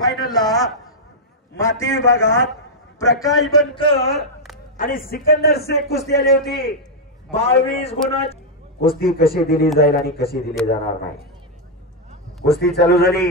फायनलला माती विभागात प्रकाश बनकर आणि सिकंदर शेख कुस्ती आली होती। 22 गुण। कुस्ती कशी दिली जाईल आणि कशी दिली जाणार नाही। कुस्ती चालू झाली।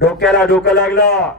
डोक्याला डोकं लागलं,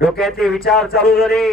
डोक्याचे विचार चालू झाले।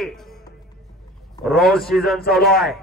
रोज सीझन चालू आहे।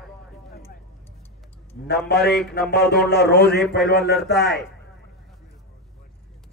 नंबर 1 नंबर 2 ला रोज हे पैलवान लढताय।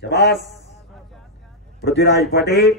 शाबास। पृथ्वीराज पाटील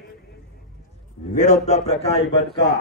विरुद्ध प्रकाश बनकर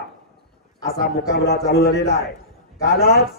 असा मुकाबला चालू झालेला आहे। कालच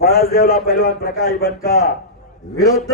पळसदेवला पैलवान प्रकाश बनकर विरुद्ध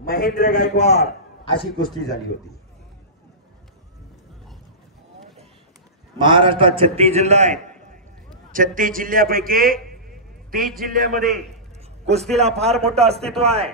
महेंद्र गायकवाड अशी कुस्ती झाली होती। महाराष्ट्रात 36 जिल्हा आहेत। 36 जिल्ह्यापैकी 30 जिल्ह्यामध्ये कुस्तीला फार मोठं अस्तित्व आहे।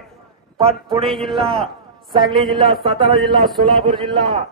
पण पुणे जिल्हा, सांगली जिल्हा, सातारा जिल्हा, सोलापूर जिल्हा,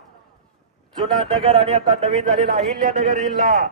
जुना नगर आणि आता नवीन झालेला अहिल्यानगर जिल्हा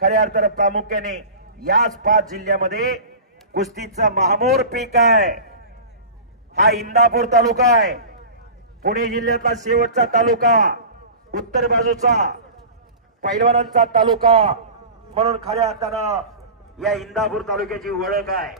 खऱ्या अर्थानं प्रामुख्याने याच 5 जिल्ह्यामध्ये कुस्तीचा महामोर पीक आहे। हा इंदापूर तालुका आहे। पुणे जिल्ह्यातला शेवटचा तालुका, उत्तर बाजूचा पैलवानांचा तालुका म्हणून खऱ्या अर्थानं या इंदापूर तालुक्याची ओळख आहे।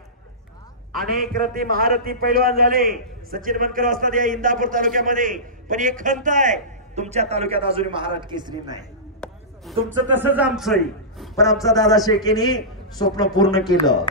अनेक रथी महारथी पैलवान झाले। सचिन बनकर असतात या इंदापूर तालुक्यामध्ये। पण एक खंत आहे, तुमच्या तालुक्यात अजून महाराज केसरी नाही। तुमचं तसंच आमचंही, पण आमचा दादा शेळकेने स्वप्न पूर्ण केलं।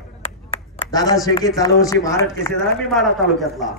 दादा शेळके चालू वर्षी महाराज केसरी झाला। मी माढा तालुक्यातला,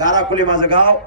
गाराकुले माझं गाव।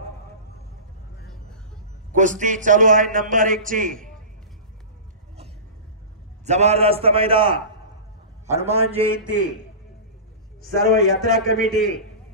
कुस्ती चालू आहे नंबर 1 ची। जबरदस्त मैदान। हनुमान जयंती, सर्व यात्रा कमिटी,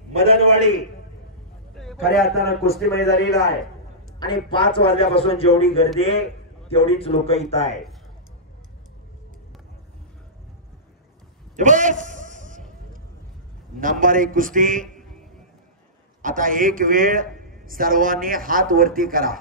मदनवाडी खऱ्या अर्थानं कुस्ती मैदानीला आहे। आणि 5 वाजल्यापासून जेवढी गर्दी आहे तेवढीच लोक इथं आहेत। नंबर 1 कुस्ती। आता एक वेळ सर्वांनी हात वरती करा,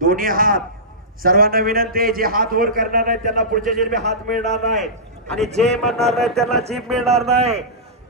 दोन्ही हात। सर्वांना विनंती आहे, जे हात वर करणार नाही त्यांना पुढच्या जन्मी हात मिळणार नाही, आणि जे म्हणणार नाही त्यांना जीभ मिळणार नाही।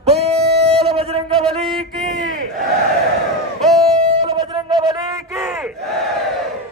बोल बजरंगबली की, बोल बजरंगबली की।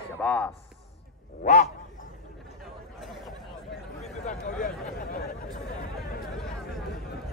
शाबास, वाह।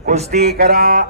कुस्ती करा,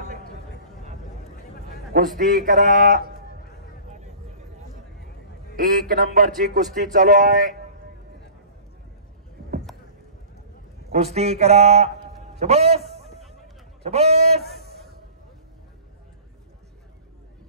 कुस्ती करा। 1 नंबरची कुस्ती चालू आहे। कुस्ती करा। शाबास, शाबास।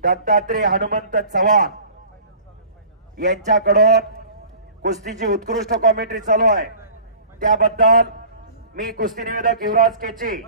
दत्तात्रय हनुमंत चव्हाण यांच्याकडून कुस्तीची उत्कृष्ट कॉमेंट्री चालू आहे। त्याबद्दल मी कुस्ती निवेदक युवराज केची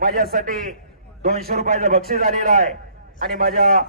माझ्यासाठी 200 रुपयाचं बक्षीस आलेलं आहे आणि माझ्या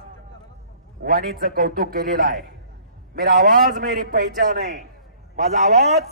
वाणीचं कौतुक केलेलं आहे। मेरा आवाज मेरी पहचान है। माझा आवाज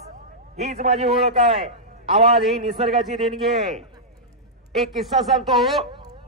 हीच माझी ओळख आहे। आवाज ही निसर्गाची देणगी आहे। एक किस्सा सांगतो।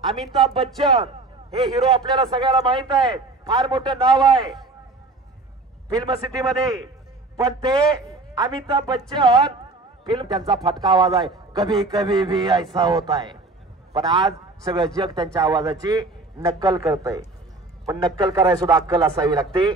अमिताभ बच्चन हे हिरो आपल्याला सगळ्याला माहित आहे, फार मोठं नाव आहे फिल्म सिटी मध्ये। पण ते अमिताभ बच्चन फिल्म, त्यांचा फटका आवाज आहे, कभी कभी भी ऐसा होता है। पण आज सगळं जग त्यांच्या आवाजाची नक्कल करतंय। पण नक्कल करायला सुद्धा अक्कल असावी लागते,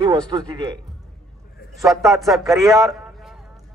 ही वस्तुस्थिती आहे। स्वतःचं करिअर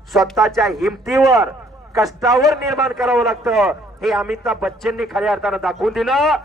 स्वतःच्या हिमतीवर, कष्टावर निर्माण करावं लागतं, हे अमिताभ बच्चननी खऱ्या अर्थानं दाखवून दिलं।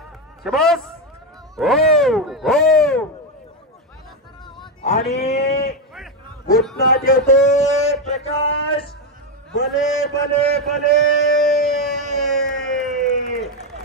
शाबास, हो हो। आणि घोषणा देतो प्रकाश, भले भले भले।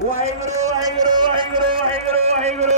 वाहेगुरु वाहेगुरु वाहेगुरु वाहेगुरु वाहेगुरु।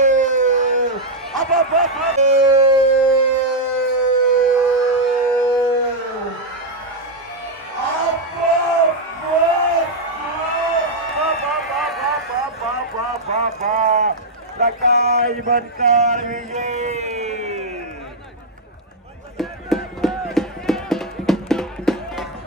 प्रकाश बनकर विजय।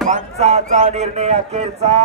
पंचाचा निर्णय अखेरचा,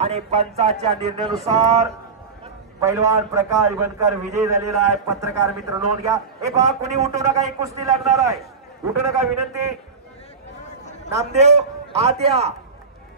आणि पंचाच्या निर्णयानुसार पैलवान प्रकाश बनकर विजय झालेला आहे। पत्रकार मित्र नोंद घ्या। हे पहा, कोणी उठू नका, एक कुस्ती लागणार आहे, उठू नका विनंती। नामदेव आत या।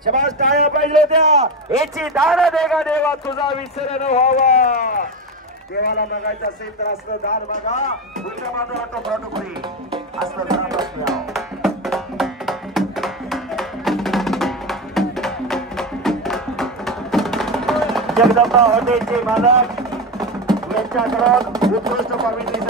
शाबास, टाळ्या पाहिजे होत्या। याची दान देगा देवा, तुझा विसर न व्हावा। देवाला बघायचं असेल तर असं दान बघा। पुढच्या बाजूला टोपरा टोपरी। असं करत असतो. जगदंबा हॉटेलचे मालक यांच्याकडून उत्कृष्ट कॉमेंट्री